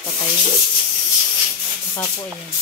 matatay. Saka po ayan.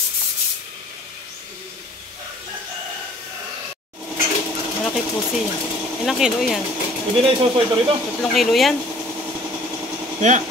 Malaki po siya. Ilang kilo yan? Pwede na isoso ito rito? 3 kilo yan? Yeah.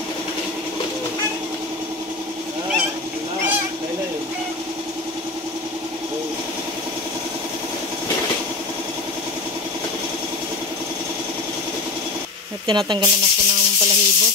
At tinatanggalan ako ng balahibo.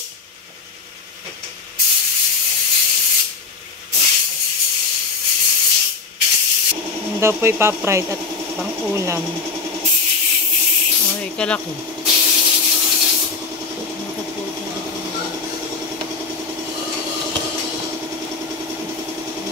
Yung daw po ipa-fried at pang ulam. Ay, kalaki.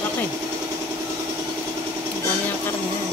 Laki. Ang dami ang karne yan.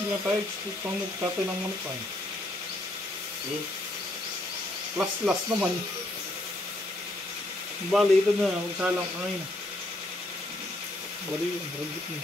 Hindi na tayo pang nagtatay ng manok ay. Last naman. Bali, ito na. Magsalang kain. Bali, ang ragit niya.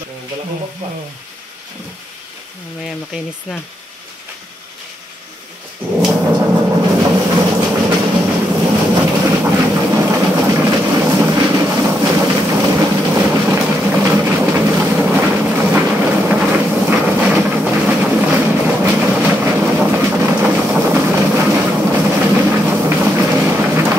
Balakambak pa. Mamaya makinis na.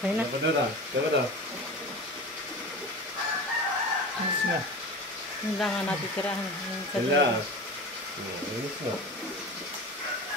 Okay na. Ayos na. Yun lang ang natitirahan.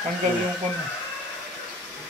Tanggal yung kon.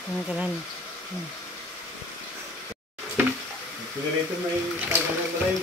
Tanggalan. Pinalito may tanggal ng malayo.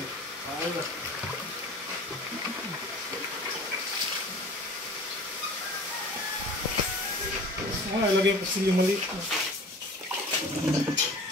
Na. Ilagay ko sila maliit.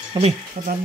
Kami, patan.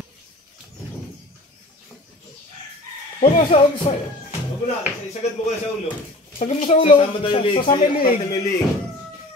Huwag mo sa ulo. Huwag mo na, isagad mo ka sa ulo. Sagad mo sa ulo. Sasama tayo liig. Sasama yung liig.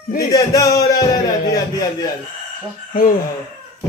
Hindi yan. Diyan. Oo.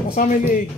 Sasama yung liig.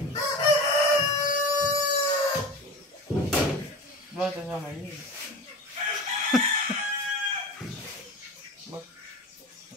Bakit sasama yung liig?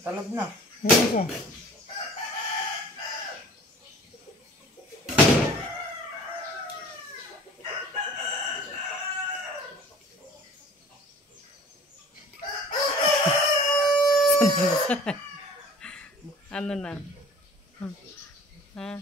Talab na. Ano ito? Ano na? Ha?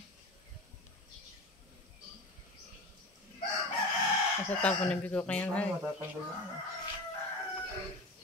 Asa tapon ng bigo kayan ha?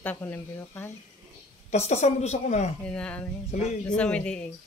Tapon ng bigo kayan? Tas-tasan mo doon sa kuna. Yun na ano yun. Sa liig. Doon sa may liig.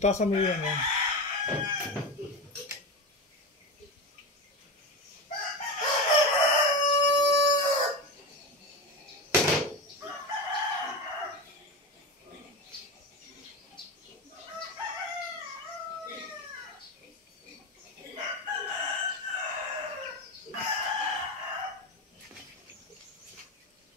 Tasan mo yan.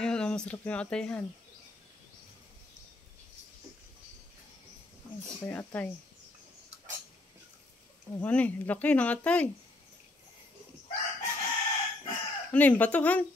Ayun, ang masarap yung atayhan. Ang masarap yung atay. Oh, ano eh, laki ng atay. Ano yung batuhan?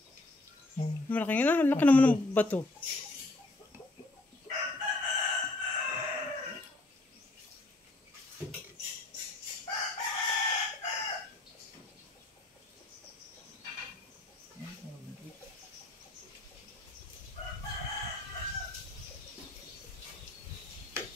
Malaki na, laki naman ng bato.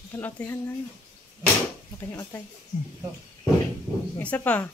Kan atayhan na yun. Laki yung atay. Isa pa.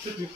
Jibin.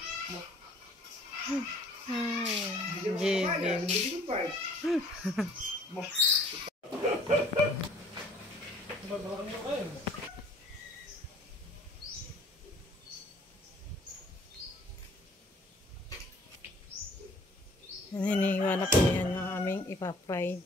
Hinihingala po yan ng aming ipa-fried.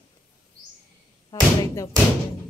Pa-fried daw po yan.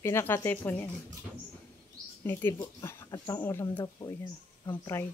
Pinakatay po niya. Ni Tibo. At ang ulam daw po yan. Ang fried.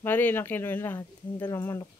Bali ilang kilo yung lahat. Yung dalawang manok.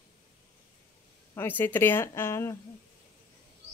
Ang isa 300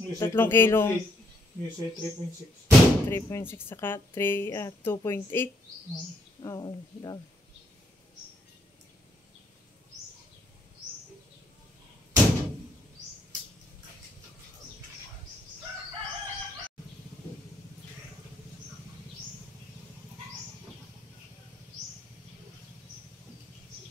USA 3 kilo. 2.8. USA 3.6. 3.6 saka 2.8. Oo, daw.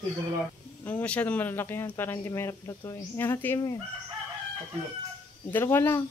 Ito na lang. Ang masyadong malalaki yan para hindi mahirap lutuin. Yan, hatiin mo yan. Tatlo. Dalawa lang.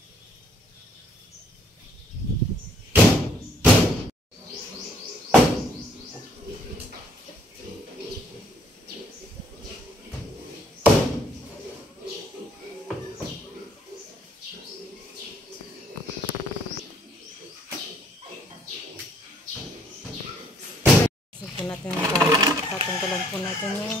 Po natin yung bata. Tatanggalan po natin yung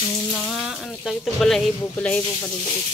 may mga ano tawag ito, balahibo maliliit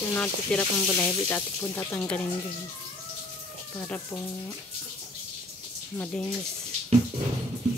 yung natitira pang balahibo dati po tatanggalin din para po malinis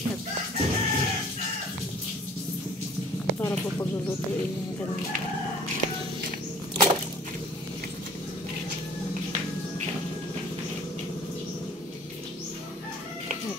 at para po paglulutuin yung ganun.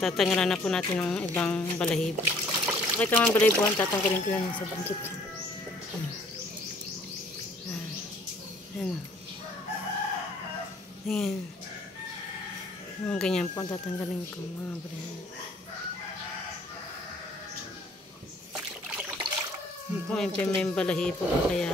Tatanggalan na po natin ng ibang balahibo. Pakita mga balahibo, tatanggalin ko yan sa bangkit. Ayan. Ayan. Yung ganyan po, tatanggalin ko mga balahibo. Yung po may balahibo, kaya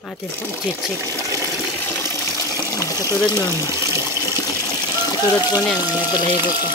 atin po i-check. Katulad nun. Katulad po niyan, may balahibo po.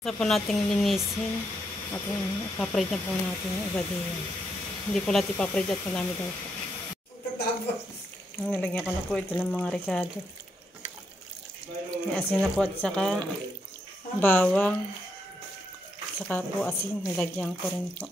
Basta po nating linisin at ipapride na po natin yung iba din. Hindi po natin ipapride at marami daw po. Nilagyan ko na po ito ng mga ricado. May asin na po at saka bawang. Saka po asin, nilagyan ko rin po.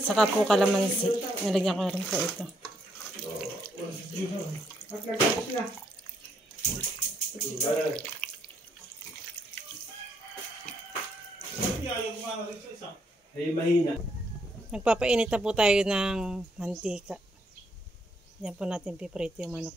Saka po kalamansi. Nilagyan ko rin po ito. Ay, mahina. Nagpapainit na po tayo ng mantika. Yan po natin piprito yung manok.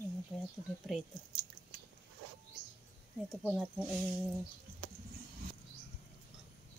Yan po natin piprito. Ito po natin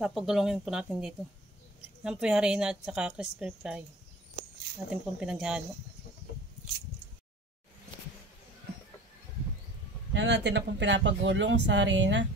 papagulungin po natin dito. Yan po yung harina at saka crispy fry. Natin pong pinaghalo. Yan natin na pong pinapagulong sa harina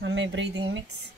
na may breading mix.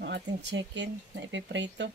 Ang ating chicken na ipiprito.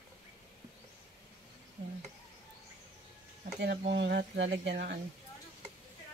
Atin na pong lahat lalagyan ng ano.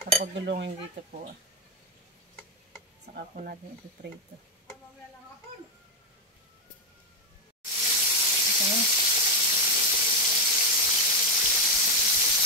Papagulungin dito po. Saka po natin ipiprito.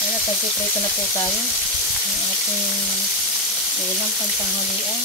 Ayan, nagpiprito na po tayo. Ang ating ulam pantanghalian.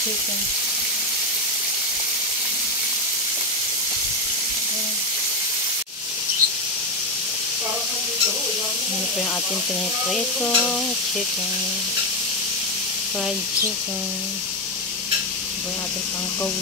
Chicken. Ano po yung ating piniprito? Chicken. Fried chicken. Ano po yung ating pangkaw.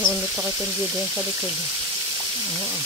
Ulit ako itong video sa likod. Oo.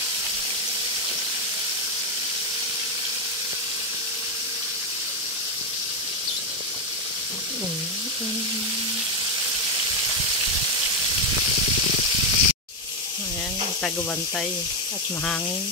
Ayan, tagubantay at mahangin.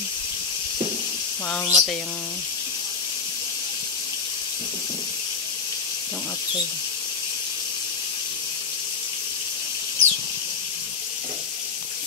Mamamatay yung apple.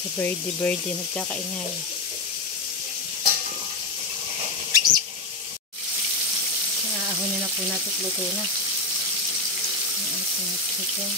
Si birdie nagkakaingay. Ahonin na po natin, luto na. Ang ating chicken.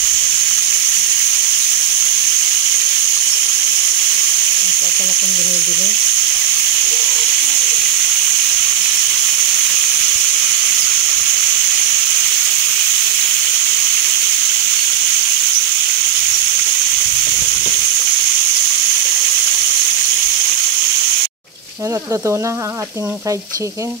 Yan at luto na ang ating fried chicken.